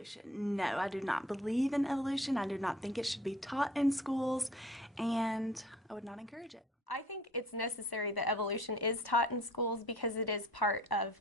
evolution. No, I do not believe in evolution. I do not think it should be taught in schools, and I would not encourage it. I think it's necessary that evolution is taught in schools because it is part of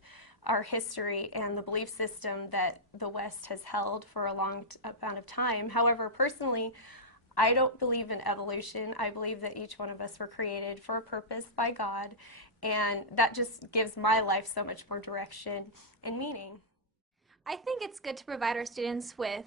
our history and the belief system that the West has held for a long amount of time. However, personally, I don't believe in evolution. I believe that each one of us were created for a purpose by God, and that just gives my life so much more direction and meaning. I think it's good to provide our students with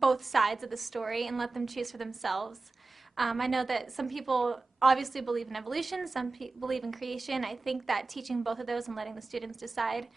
both sides of the story and let them choose for themselves. I know that some people obviously believe in evolution, some believe in creation. I think that teaching both of those and letting the students decide,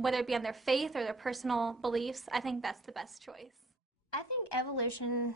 whether it be on their faith or their personal beliefs, I think that's the best choice. I think evolution,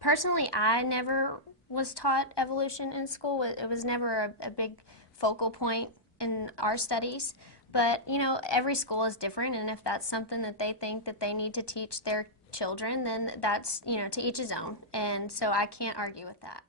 personally, I never was taught evolution in school. It was never a big focal point in our studies. But, you know, every school is different, and if that's something that they think that they need to teach their children, then that's, you know, to each his own. And so I can't argue with that.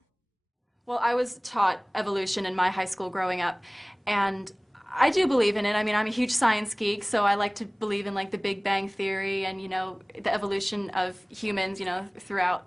Well, I was taught evolution in my high school growing up, and I do believe in it. I mean, I'm a huge science geek, so I like to believe in, like, the Big Bang Theory and, you know, the evolution of humans, you know, throughout,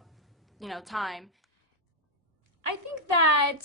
you know, time. I think that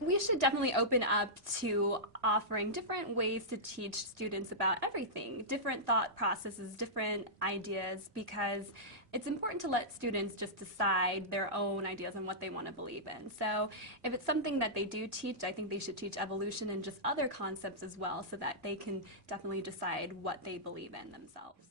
we should definitely open up to offering different ways to teach students about everything, different thought processes, different ideas, because it's important to let students just decide their own ideas on what they want to believe in. So if it's something that they do teach, I think they should teach evolution and just other concepts as well so that they can definitely decide what they believe in themselves.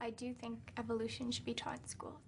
I do think evolution should be taught in schools.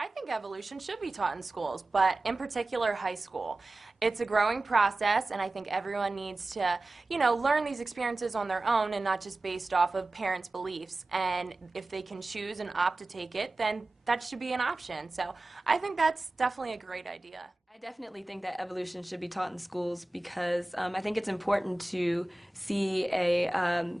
I think evolution should be taught in schools, but in particular high school. It's a growing process, and I think everyone needs to, you know, learn these experiences on their own and not just based off of parents' beliefs. And if they can choose and opt to take it, then that should be an option. So I think that's definitely a great idea. I definitely think that evolution should be taught in schools because I think it's important to see a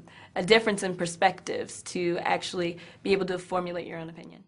difference in perspectives to actually be able to formulate your own opinion.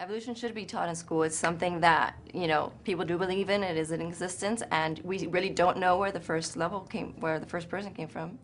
Evolution should be taught in school. It's something that, you know, people do believe in. It is in existence, and we really don't know where the first person came from.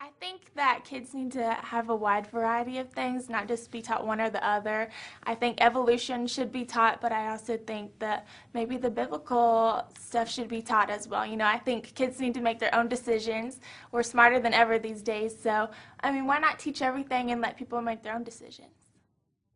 I think that kids need to have a wide variety of things, not just be taught one or the other. I think evolution should be taught, but I also think that maybe the biblical stuff should be taught as well. You know, I think kids need to make their own decisions. We're smarter than ever these days, so, I mean, why not teach everything and let people make their own decisions?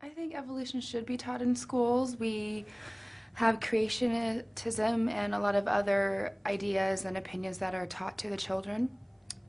I think evolution should be taught in schools. We have creationism and a lot of other ideas and opinions that are taught to the children.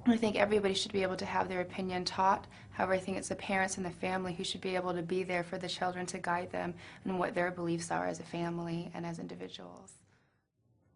I think everybody should be able to have their opinion taught. However, I think it's the parents and the family who should be able to be there for the children to guide them and what their beliefs are as a family and as individuals.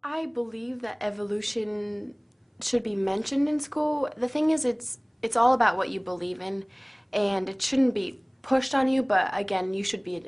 I believe that evolution should be mentioned in school. The thing is, it's all about what you believe in, and it shouldn't be pushed on you, but again, you should be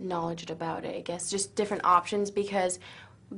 knowledgeable about it, I guess, just different options, because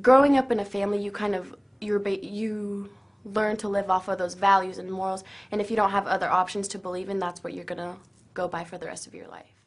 growing up in a family, you learn to live off of those values and morals, and if you don't have other options to believe in, that's what you're gonna go by for the rest of your life.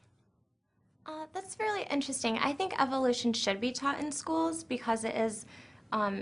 That's really interesting. I think evolution should be taught in schools because it is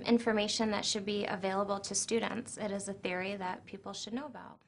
information that should be available to students. It is a theory that people should know about.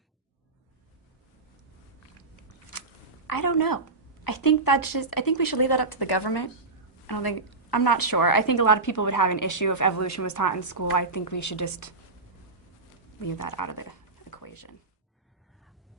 I don't know. I think we should leave that up to the government. I'm not sure. I think a lot of people would have an issue if evolution was taught in school. I think we should just leave that out of the equation.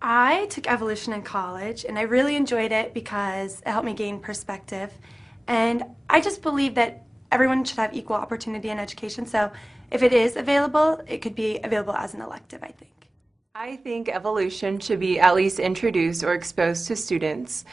I took evolution in college, and I really enjoyed it because it helped me gain perspective. And I just believe that everyone should have equal opportunity in education, so if it is available, it could be available as an elective, I think. I think evolution should be at least introduced or exposed to students,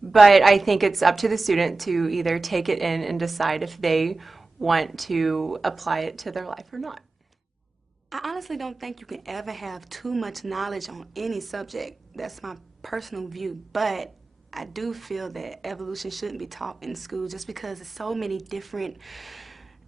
but I think it's up to the student to either take it in and decide if they want to apply it to their life or not. I honestly don't think you can ever have too much knowledge on any subject. That's my personal view, but I do feel that evolution shouldn't be taught in school just because there's so many different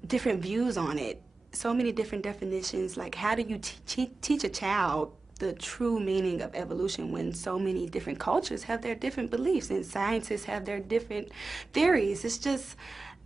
views on it, so many different definitions. Like, how do you teach a child the true meaning of evolution when so many different cultures have their different beliefs and scientists have their different theories? It's just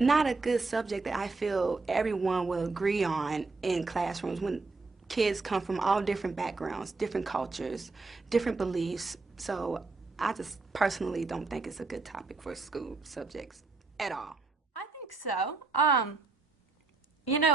not a good subject that I feel everyone will agree on in classrooms when kids come from all different backgrounds, different cultures, different beliefs. So I just personally don't think it's a good topic for school subjects at all. I think so.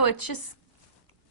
It's just,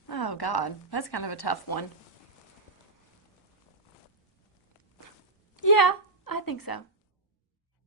oh God, that's kind of a tough one. Yeah, I think so.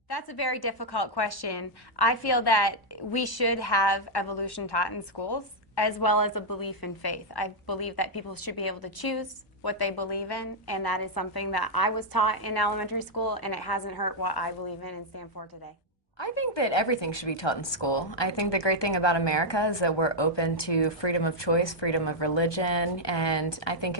That's a very difficult question. I feel that we should have evolution taught in schools, as well as a belief in faith. I believe that people should be able to choose what they believe in, and that is something that I was taught in elementary school, and it hasn't hurt what I believe in and stand for today. I think that everything should be taught in school. I think the great thing about America is that we're open to freedom of choice, freedom of religion, and I think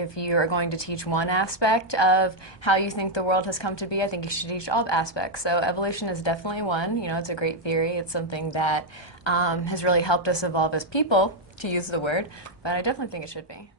if you are going to teach one aspect of how you think the world has come to be, I think you should teach all aspects. So evolution is definitely one. It's a great theory. It's something that has really helped us evolve as people, to use the word, but I definitely think it should be.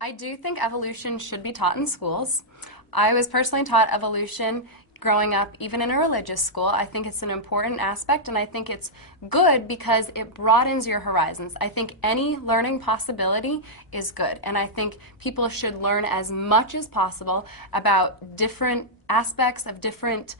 I do think evolution should be taught in schools. I was personally taught evolution growing up, even in a religious school. I think it's an important aspect, and I think it's good because it broadens your horizons. I think any learning possibility is good, and I think people should learn as much as possible about different aspects of different,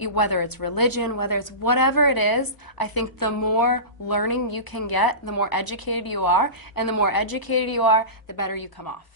whether it's religion, whether it's whatever it is. I think the more learning you can get, the more educated you are, and the more educated you are, the better you come off.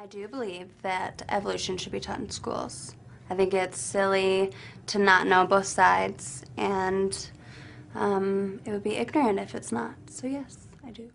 I do believe that evolution should be taught in schools. I think it's silly to not know both sides, and it would be ignorant if it's not. So yes, I do.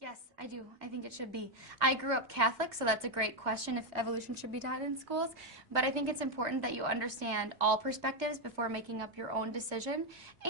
Yes, I do. I think it should be. I grew up Catholic, so that's a great question if evolution should be taught in schools. But I think it's important that you understand all perspectives before making up your own decision.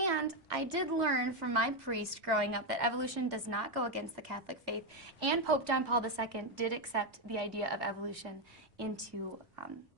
And I did learn from my priest growing up that evolution does not go against the Catholic faith. And Pope John Paul II did accept the idea of evolution into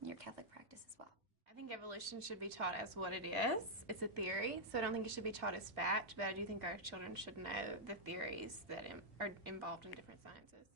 your Catholic practice as well. I think evolution should be taught as what it is. It's a theory, so I don't think it should be taught as fact, but I do think our children should know the theories that are involved in different sciences.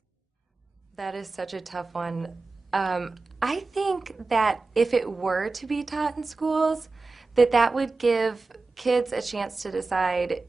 That is such a tough one. I think that if it were to be taught in schools, that would give kids a chance to decide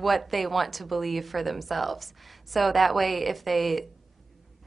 what they want to believe for themselves. So that way, if they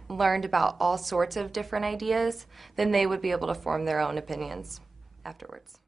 learned about all sorts of different ideas, then they would be able to form their own opinions afterwards.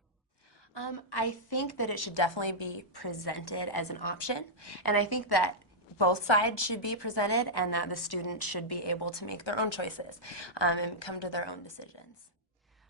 I think that it should definitely be presented as an option, and I think that both sides should be presented and that the students should be able to make their own choices and come to their own decisions.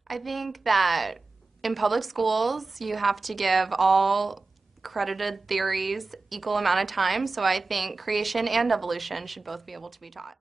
I think that in public schools, you have to give all credited theories equal amount of time, so I think creation and evolution should both be able to be taught.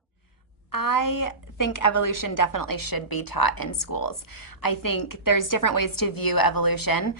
I think evolution definitely should be taught in schools. I think there's different ways to view evolution,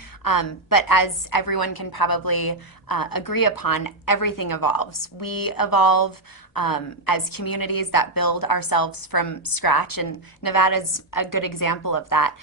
but as everyone can probably agree upon, everything evolves. We evolve as communities that build ourselves from scratch, and Nevada's a good example of that,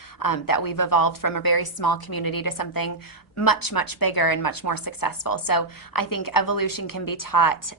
that we've evolved from a very small community to something much, much bigger and much more successful. So I think evolution can be taught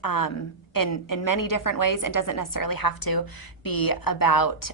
in many different ways. It doesn't necessarily have to be about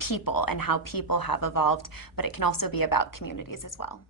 people and how people have evolved, but it can also be about communities as well.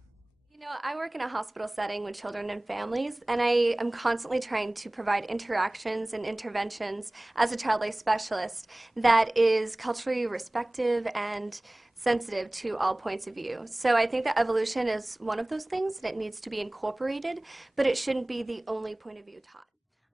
I work in a hospital setting with children and families, and I am constantly trying to provide interactions and interventions as a child life specialist that is culturally respectful and sensitive to all points of view. So I think that evolution is one of those things that needs to be incorporated, but it shouldn't be the only point of view taught.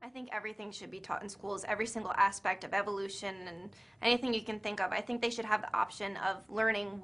I think everything should be taught in schools, every single aspect of evolution and anything you can think of. I think they should have the option of learning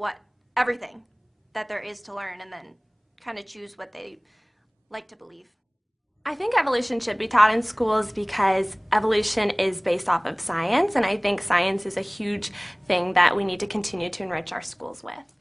everything that there is to learn, and then kind of choose what they like to believe. I think evolution should be taught in schools because evolution is based off of science, and I think science is a huge thing that we need to continue to enrich our schools with.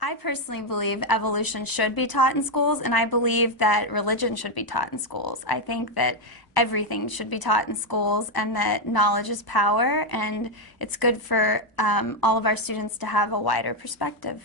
I personally believe evolution should be taught in schools, and I believe that religion should be taught in schools. I think that everything should be taught in schools, and that knowledge is power, and it's good for all of our students to have a wider perspective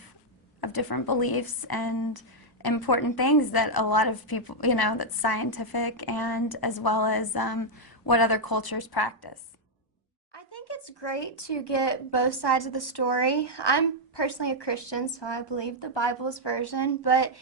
of different beliefs and important things that a lot of people, that's scientific, and as well as what other cultures practice. I think it's great to get both sides of the story. I'm personally a Christian, so I believe the Bible's version, but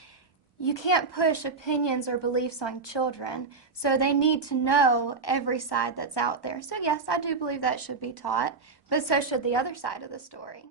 you can't push opinions or beliefs on children, so they need to know every side that's out there. So yes, I do believe that should be taught, but so should the other side of the story.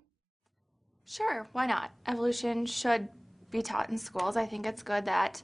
Sure, why not? Evolution should be taught in schools. I think it's good that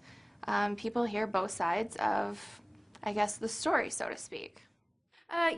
people hear both sides of, I guess, the story, so to speak.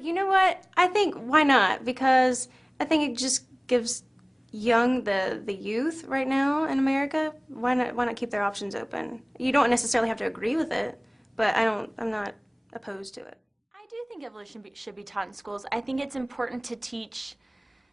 You know what? I think why not? Because I think it just gives the youth right now in America, why not keep their options open? You don't necessarily have to agree with it, but I'm not opposed to it. I do think evolution should be taught in schools. I think it's important to teach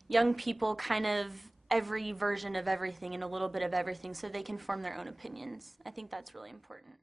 young people kind of every version of everything and a little bit of everything so they can form their own opinions. I think that's really important.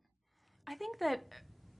I think that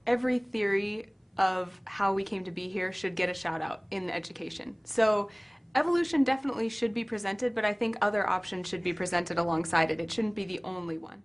every theory of how we came to be here should get a shout out in education. So evolution definitely should be presented, but I think other options should be presented alongside it. It shouldn't be the only one.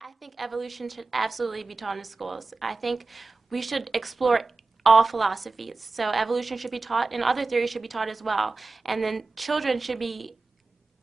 I think evolution should absolutely be taught in schools. I think we should explore all philosophies. So evolution should be taught and other theories should be taught as well. And then children should be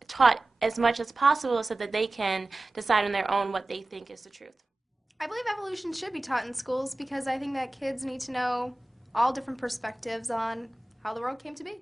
taught as much as possible so that they can decide on their own what they think is the truth. I believe evolution should be taught in schools because I think that kids need to know all different perspectives on how the world came to be.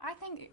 I think,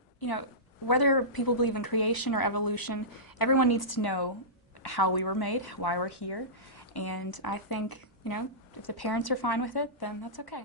whether people believe in creation or evolution, everyone needs to know how we were made, why we're here, and I think, if the parents are fine with it, then that's okay.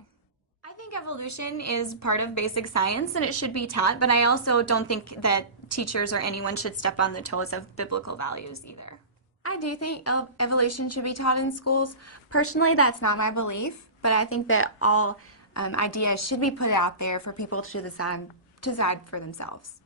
I think evolution is part of basic science and it should be taught, but I also don't think that teachers or anyone should step on the toes of biblical values either. I do think evolution should be taught in schools. Personally, that's not my belief, but I think that all ideas should be put out there for people to decide for themselves.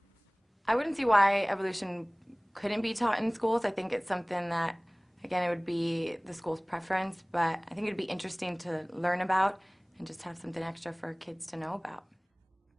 I wouldn't see why evolution couldn't be taught in schools. I think it's something that, again, it would be the school's preference, but I think it'd be interesting to learn about and just have something extra for kids to know about.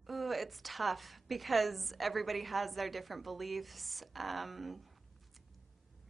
Ooh, it's tough because everybody has their different beliefs.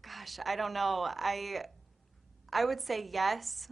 Gosh, I don't know. I would say yes,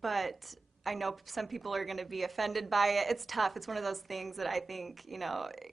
but I know some people are going to be offended by it. It's tough. It's one of those things that I think,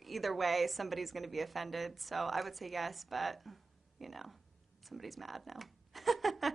either way, somebody's going to be offended. So I would say yes, but, somebody's mad now.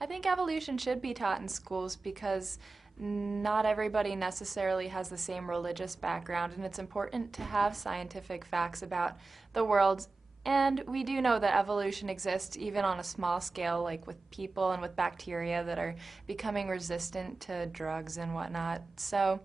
I think evolution should be taught in schools because not everybody necessarily has the same religious background, and it's important to have scientific facts about the world. And we do know that evolution exists even on a small scale, like with people and with bacteria that are becoming resistant to drugs and whatnot. So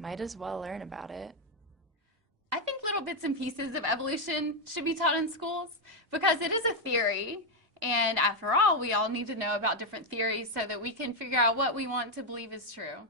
might as well learn about it. I think little bits and pieces of evolution should be taught in schools because it is a theory. And after all, we all need to know about different theories so that we can figure out what we want to believe is true.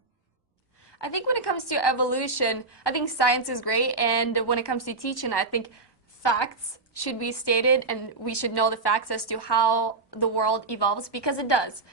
I think when it comes to evolution, I think science is great. And when it comes to teaching, I think facts should be stated and we should know the facts as to how the world evolves because it does.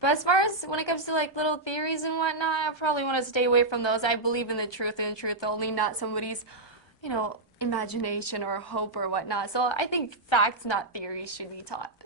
But as far as when it comes to little theories and whatnot, I probably want to stay away from those. I believe in the truth and the truth only, not somebody's, imagination or hope or whatnot. So I think facts, not theories, should be taught.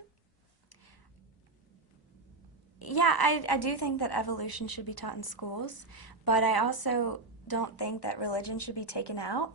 Yeah, I do think that evolution should be taught in schools, but I also don't think that religion should be taken out.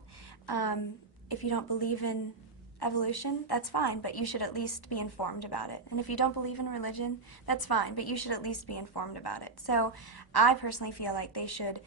If you don't believe in evolution, that's fine, but you should at least be informed about it. And if you don't believe in religion, that's fine, but you should at least be informed about it. So I personally feel like they should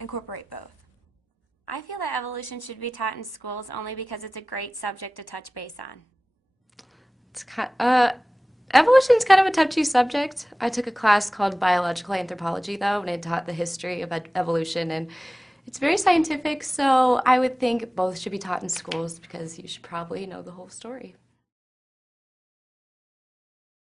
incorporate both. I feel that evolution should be taught in schools only because it's a great subject to touch base on. Evolution's kind of a touchy subject. I took a class called biological anthropology, though, and it taught the history of evolution, and it's very scientific, so I would think both should be taught in schools because you should probably know the whole story.